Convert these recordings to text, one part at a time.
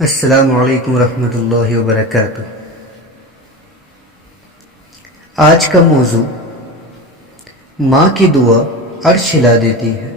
السلام علیکم ورحمۃ اللہ وبرکاتہ۔ آج کا موضوع ماں کی دعا عرش ہلا دیتی ہے۔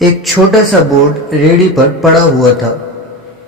ایک چھوٹا سا بورڈ ریڑھی پر پڑا ہوا تھا،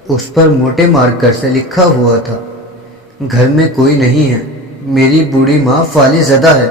اس پر موٹے مارکر سے لکھا ہوا تھا، گھر میں کوئی نہیں ہے، میری بوڑھی ماں فالج زدہ ہے،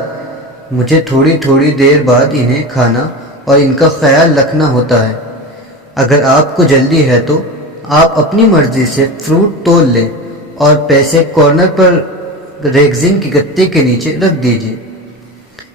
مجھے تھوڑی تھوڑی دیر بعد انہیں کھانا اور ان کا خیال رکھنا ہوتا ہے، اگر آپ کو جلدی ہے تو آپ اپنی مرضی سے فروٹ تول لیں اور پیسے کارنر پر ریگزین کے گتے کے نیچے رکھ دیجیے۔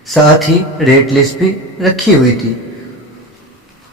ساتھ ہی ریٹ لسٹ بھی رکھی ہوئی تھی،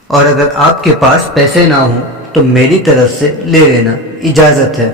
اور اگر آپ کے پاس پیسے نہ ہوں تو میری طرف سے لے لینا، اجازت ہے،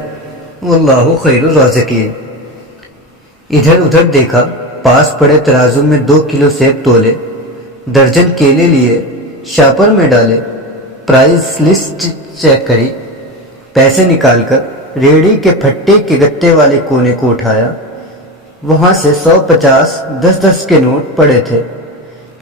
واللہ خیر الرازقین۔ ادھر ادھر دیکھا، پاس پڑے ترازو میں 2 کلو سیب تولے، درجن کیلے لیے، شاپر میں ڈالے، پرائز لسٹ چیک کری، پیسے نکال کر ریڑھی کے پھٹے کے گتے والے کونے کو اٹھایا، وہاں سے 100، 50، 10 کے نوٹ پڑے تھے،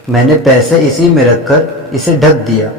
میں نے پیسے اسی میں رکھ کر اسے ڈھک دیا۔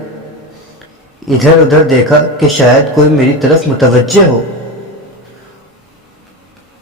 ادھر ادھر دیکھا کہ شاید کوئی میری طرف متوجہ ہو،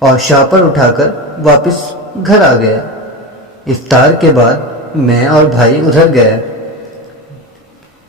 اور شاپر اٹھا کر واپس گھر آ گیا۔ افطار کے بعد میں اور بھائی ادھر گئے،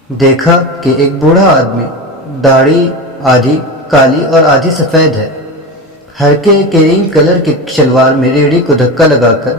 دیکھا کہ ایک بوڑھا آدمی، داڑھی آدھی کالی اور آدھی سفید ہے، ہلکے کریم کلر کے شلوار میں ریڑھی کو دھکا لگا کر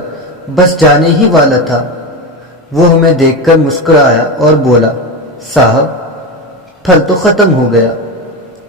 بس جانے ہی والا تھا۔ وہ ہمیں دیکھ کر مسکرایا اور بولا، صاحب پھل تو ختم ہو گیا۔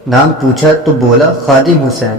نام پوچھا تو بولا خادم حسین۔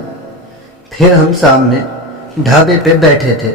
پھر ہم سامنے ڈھابے پہ بیٹھے تھے،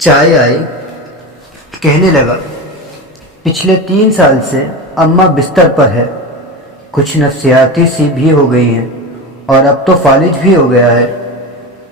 چائے آئی، کہنے لگا، پچھلے 3 سال سے اماں بستر پر ہے، کچھ نفسیاتی سی بھی ہو گئی ہیں، اور اب تو فالج بھی ہو گیا ہے،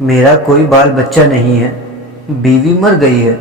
میرا کوئی بال بچہ نہیں ہے، بیوی مر گئی ہے،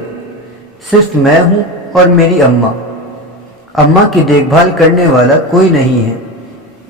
صرف میں ہوں اور میری اماں کی دیکھ بھال کرنے والا کوئی نہیں ہے،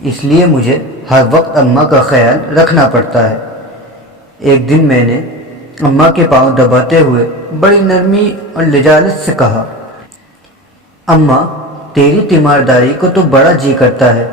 اس لیے مجھے ہر وقت اماں کا خیال رکھنا پڑتا ہے۔ ایک دن میں نے اماں کے پاؤں دباتے ہوئے بڑی نرمی اور لجاجت سے کہا، اماں تیری تیمارداری کو تو بڑا جی کرتا ہے،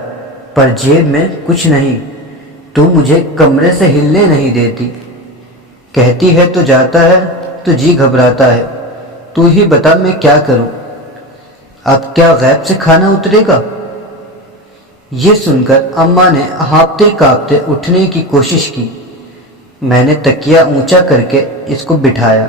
پر جیب میں کچھ نہیں، تو مجھے کمرے سے ہلنے نہیں دیتی، کہتی ہے تو جاتا ہے تو جی گھبراتا ہے، تو ہی بتا میں کیا کروں، اب کیا غیب سے کھانا اترے گا؟ یہ سن کر اماں نے ہانپتے کانپتے اٹھنے کی کوشش کی، میں نے تکیہ اونچا کر کے اس کو بٹھایا،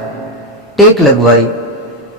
ٹیک لگوائی،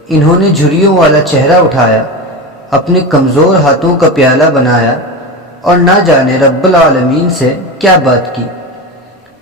انہوں نے جھریوں والا چہرہ اٹھایا، اپنے کمزور ہاتھوں کا پیالہ بنایا اور نہ جانے رب العالمین سے کیا بات کی،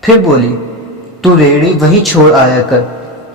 پھر بولی، تو ریڑھی وہیں چھوڑ آیا کر،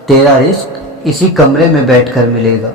تیرا رزق اسی کمرے میں بیٹھ کر ملے گا۔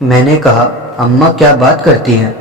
میں نے کہا، اماں کیا بات کرتی ہیں،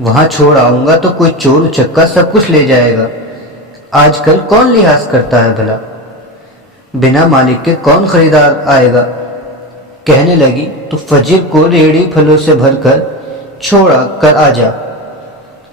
وہاں چھوڑ آؤں گا تو کوئی چور اچکا سب کچھ لے جائے گا، آج کل کون لحاظ کرتا ہے بھلا، بنا مالک کے کون خریدار آئے گا؟ کہنے لگی، تو فجر کو ریڑھی پھلوں سے بھر کر چھوڑا کر آ جا،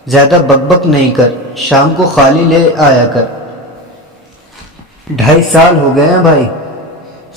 زیادہ بک بک نہیں کر، شام کو خالی لے آیا کر۔ 2.5 سال ہو گئے ہیں بھائی،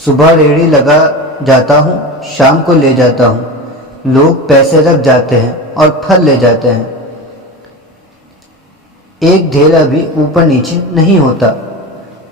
صبح ریڑھی لگا جاتا ہوں، شام کو لے جاتا ہوں، لوگ پیسے رکھ جاتے ہیں اور پھل لے جاتے ہیں، ایک ڈھیلا بھی اوپر نیچے نہیں ہوتا،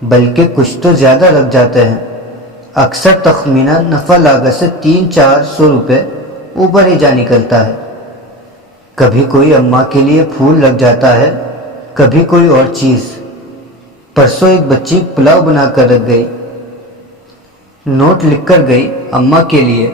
بلکہ کچھ تو زیادہ رکھ جاتے ہیں، اکثر تخمینہ نفع لاگت سے 300-400 روپے اوپر ہی جا نکلتا ہے، کبھی کوئی اماں کے لیے پھول رکھ جاتا ہے، کبھی کوئی اور چیز، پرسوں ایک بچی پلاؤ بنا کر رکھ گئی، نوٹ لکھ کر گئی اماں کے لیے،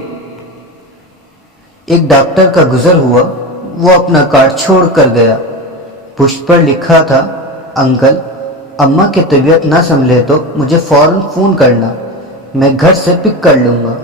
ایک ڈاکٹر کا گزر ہوا، وہ اپنا کارڈ چھوڑ کر گیا، پشت پر لکھا تھا، انکل اماں کی طبیعت نہ سنبھلے تو مجھے فوراً فون کرنا، میں گھر سے پک کر لوں گا۔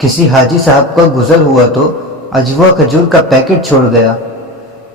کسی حاجی صاحب کا گزر ہوا تو اجوا کھجور کا پیکٹ چھوڑ گیا،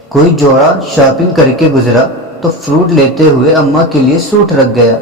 کوئی جوڑا شاپنگ کر کے گزرا تو فروٹ لیتے ہوئے اماں کے لیے سوٹ رکھ گیا،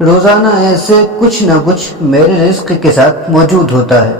روزانہ ایسے کچھ نہ کچھ میرے رزق کے ساتھ موجود ہوتا ہے،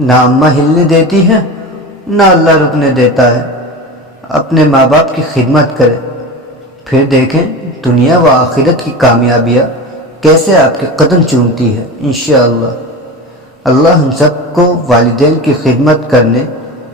نہ اماں ہلنے دیتی ہے، نہ اللہ رکنے دیتا ہے۔ اپنے ماں باپ کی خدمت کریں، پھر دیکھیں دنیا و آخرت کی کامیابیاں کیسے آپ کے قدم چومتی ہے، انشاءاللہ۔ اللہ ہم سب کو والدین کی خدمت کرنے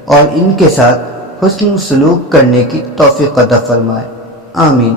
اور ان کے ساتھ حسن سلوک کرنے کی توفیق عطا فرمائے، آمین۔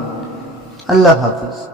اللہ حافظ۔